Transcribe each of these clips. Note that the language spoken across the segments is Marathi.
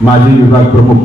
माजी विभाग प्रमुख,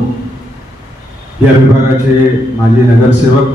या विभागाचे माजी नगरसेवक,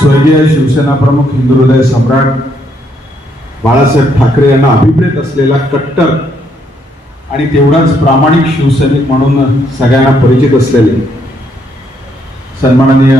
स्वर्गीय शिवसेना प्रमुख, हिंदू हृदय सम्राट बाळासाहेब ठाकरे यांना अभिप्रेत असलेला कट्टर आणि तेवढाच प्रामाणिक शिवसैनिक म्हणून सगळ्यांना परिचित असलेले सन्माननीय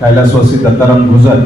कैलासवासी दत्ताराम गुजर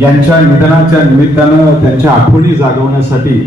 यांच्या निधनाच्या निमित्तानं त्यांच्या आठवणी जागवण्यासाठी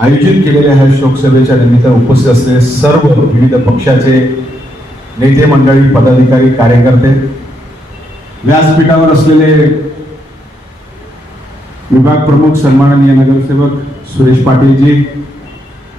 आयोजित केलेल्या ह्या शोकसभेच्या निमित्तानं उपस्थित असलेले सर्व विविध पक्षाचे नेते मंडळी, पदाधिकारी, कार्यकर्ते, व्यासपीठावर असलेले विभाग प्रमुख सन्माननीय नगरसेवक सुरेश पाटीलजी,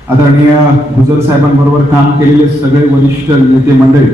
आदरणीय गुजर साहेबांबरोबर काम केलेले सगळे वरिष्ठ नेते मंडळी,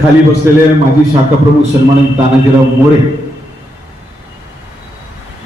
खाली बसलेले माजी शाखा प्रमुख सन्मानित तानाजीराव मोरे.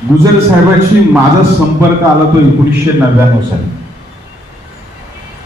गुजर साहेबांशी माझा संपर्क आला तो 1999 साली.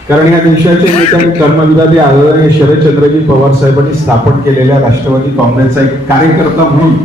कारण या देशाचे नेते आणि कर्मविधाते आदरणीय शरदचंद्रजी पवार साहेबांनी स्थापन केलेल्या राष्ट्रवादी काँग्रेसचा एक कार्यकर्ता म्हणून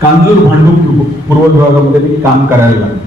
कांजूर भांडूप पूर्व विभागामध्ये मी काम करायला लागलो.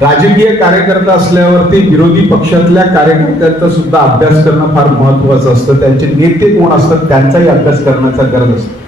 राजकीय कार्यकर्ता असल्यावरती विरोधी पक्षातल्या कार्यकर्त्यांचा सुद्धा अभ्यास करणं फार महत्वाचं असतं. त्यांचे नेते कोण असतात त्यांचाही अभ्यास करण्याचा गरज असतो.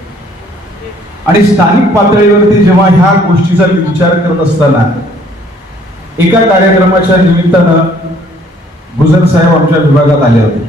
आणि स्थानिक पातळीवरती जेव्हा ह्या गोष्टीचा विचार करत असताना एका कार्यक्रमाच्या निमित्तानं गुजर साहेब आमच्या विभागात आले होते.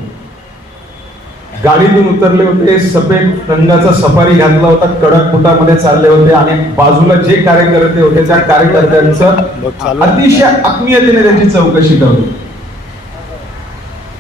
गाडीतून उतरले होते, सफेद रंगाचा सफारी घातला होता, कडक बुटामध्ये चालले होते आणि बाजूला जे कार्यकर्ते होते त्या कार्यकर्त्यांचं अतिशय आत्मीयतेने त्यांची चौकशी करतो.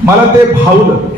मला ते भावलं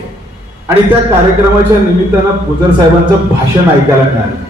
आणि त्या कार्यक्रमाच्या निमित्तानं गुजर साहेबांचं भाषण ऐकायला मिळालं.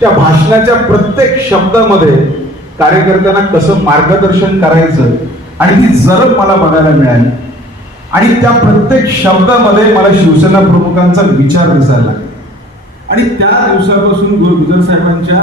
त्या भाषणाच्या प्रत्येक शब्दामध्ये कार्यकर्त्यांना कसं मार्गदर्शन करायचं आणि ती जरब मला बघायला मिळाली. आणि त्या प्रत्येक शब्दामध्ये मला शिवसेना प्रमुखांचा विचार दिसायला लागला. आणि त्या दिवसापासून गुजर साहेबांच्या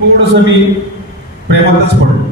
थोडंसं मी प्रेमातच पडलो.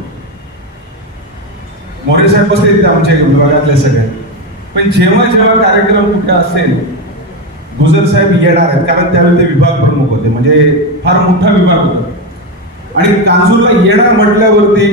मोरे साहेब बसले ते आमच्या विभागातले सगळे, पण जेव्हा जेव्हा कार्यक्रम कुठे असेल गुजर साहेब येणार आहेत. कारण त्यावेळी ते विभाग प्रमुख होते, म्हणजे फार मोठा विभाग होता. आणि कांजूरला येणार म्हटल्यावरती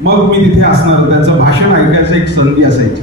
मग मी तिथे असणार, त्यांचं भाषण ऐकायचं एक संधी असायची.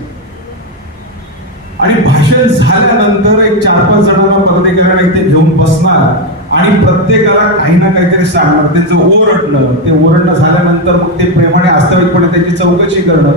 आणि भाषण झाल्यानंतर एक 4-5 जणांना प्रत्येकाला इथे घेऊन बसणार आणि प्रत्येकाला काही ना काहीतरी सांगणार. त्यांचं ओरडणं, ते ओरडणं झाल्यानंतर मग ते प्रेमाने वास्तविकपणे त्याची चौकशी करणं,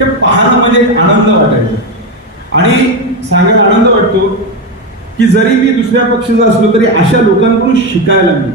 हे पाहणं म्हणजे एक आनंद वाटायचा. आणि सांगायला आनंद वाटतो की जरी मी दुसऱ्या पक्षाचा असलो तरी अशा लोकांकडून शिकायला मी.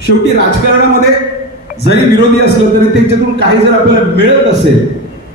शेवटी राजकारणामध्ये जरी विरोधी असलं तरी त्याच्यातून काही जर आपल्याला मिळत असेल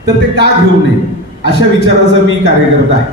तर ते का घेऊ नये, अशा विचाराचा मी कार्यकर्ता आहे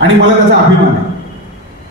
आणि मला त्याचा अभिमान आहे.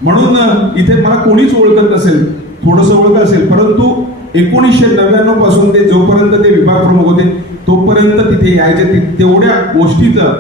म्हणून इथे मला कोणीच ओळखत नसेल, थोडंसं ओळखत असेल, परंतु 1999 पासून ते जोपर्यंत ते विभाग प्रमुख होते तोपर्यंत तिथे यायचे तेवढ्या गोष्टीचा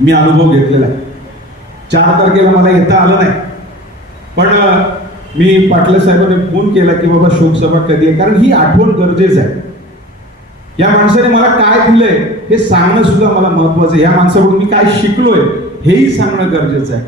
मी अनुभव घेतलेला आहे. 4 तारखेला मला येता आलं नाही, पण मी पाटील साहेबांनी फोन केला की बाबा शोकसभा कधी आहे, कारण ही आठवण गरजेचं आहे. या माणसाने मला काय दिलंय हे सांगणं सुद्धा मला महत्वाचं आहे. या माणसाकडून मी काय शिकलोय हेही सांगणं गरजेचं आहे.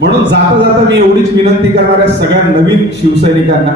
म्हणून जाता जाता मी एवढीच विनंती करणार आहे सगळ्या नवीन शिवसैनिकांना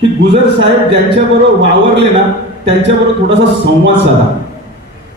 की गुजर साहेब ज्यांच्याबरोबर वावरले ना त्यांच्याबरोबर थोडासा संवाद साधा.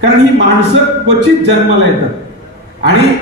कारण ही माणसं क्वचित जन्माला येतात. आणि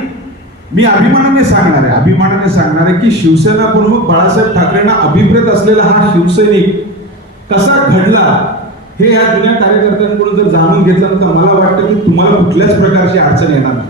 मी अभिमानाने सांगणार आहे की शिवसेना प्रमुख बाळासाहेब ठाकरेंना अभिप्रेत असलेला हा शिवसैनिक कसा घडला हे या जुन्या कार्यकर्त्यांकडून जर जाणून घेतलं तर मला वाटतं की तुम्हाला कुठल्याच प्रकारची अडचण येणार नाही,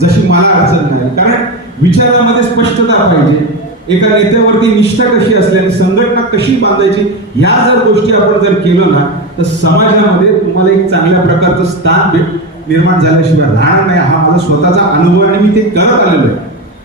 जशी मला अडचण नाही. कारण विचारामध्ये स्पष्टता पाहिजे, एका नेत्यावरती निष्ठा कशी असली आणि संघटना कशी बांधायची, ह्या जर गोष्टी आपण जर केलं ना तर समाजामध्ये तुम्हाला एक चांगल्या प्रकारचं स्थान निर्माण झाल्याशिवाय राहणार नाही. हा माझा स्वतःचा अनुभव आणि मी ते करत आलेलो आहे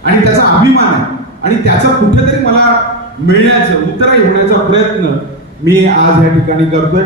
आणि त्याचा अभिमान आहे. आणि त्याचा कुठेतरी मला मिळण्याचं, उत्तराई होण्याचा प्रयत्न मी आज या ठिकाणी करतोय.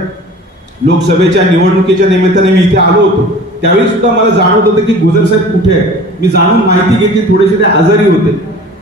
लोकसभेच्या निवडणुकीच्या निमित्ताने मी इथे आलो होतो, त्यावेळी सुद्धा मला जाणवत होतं की गुजर साहेब कुठे आहे. मी जाणून माहिती घेतली, थोडेसे ते आजारी होते.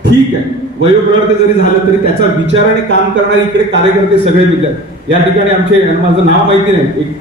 ठीक आहे, वयोप्रवर्त जरी झालं तरी त्याचा विचाराने काम करणारे इकडे कार्यकर्ते सगळे मिळतात. या ठिकाणी आमचे, माझं नाव माहिती नाही, एक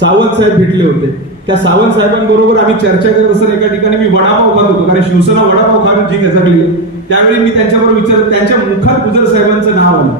सावंत साहेब भेटले होते. त्या सावंत साहेबांबरोबर आम्ही चर्चा करत असताना एका ठिकाणी मी वडापाव खात होतो, कारण शिवसेना वडापाव खाऊन जी घसरली. त्यावेळी मी त्यांच्याबरोबर विचारलं, त्यांच्या मुखात गुजर साहेबांचं नाव आलं.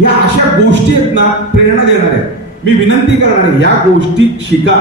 या अशा गोष्टी आहेत ना प्रेरणा देणार आहेत. मी विनंती करणार आहे, या गोष्टी शिका.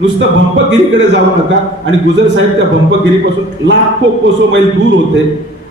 नुसतं भंपगिरीकडे जाऊ नका. आणि गुजर साहेब त्या भंपगिरीपासून लाखो कोसो मैल दूर होते.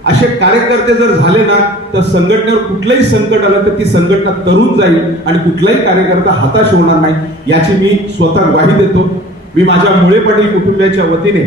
असे कार्यकर्ते जर झाले ना तर संघटनेवर कुठलंही संकट आलं तर ती संघटना तरून जाईल आणि कुठलाही कार्यकर्ता हताश होणार नाही, याची मी स्वतः ग्वाही देतो. मी माझ्या मुळे पाटील कुटुंबियाच्या वतीने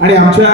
आणि आमच्या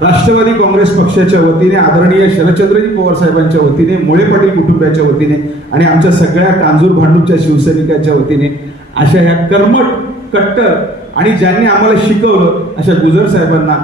राष्ट्रवादी काँग्रेस पक्षाच्या वतीने, आदरणीय शरदचंद्रजी पवार साहेबांच्या वतीने, मुळे पाटील कुटुंबियाच्या वतीने आणि आमच्या सगळ्या कांजूर भांडूपच्या शिवसैनिकांच्या वतीने अशा ह्या कर्मठ, कट्टर आणि ज्यांनी आम्हाला शिकवलं अशा गुजर साहेबांना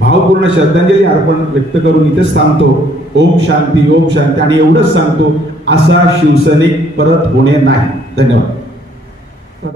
भावपूर्ण श्रद्धांजली अर्पण व्यक्त करून इथेच थांबतो. ओम शांती, ओम शांती. आणि एवढंच सांगतो, असा शिवसैनिक परत होणे नाही. धन्यवाद.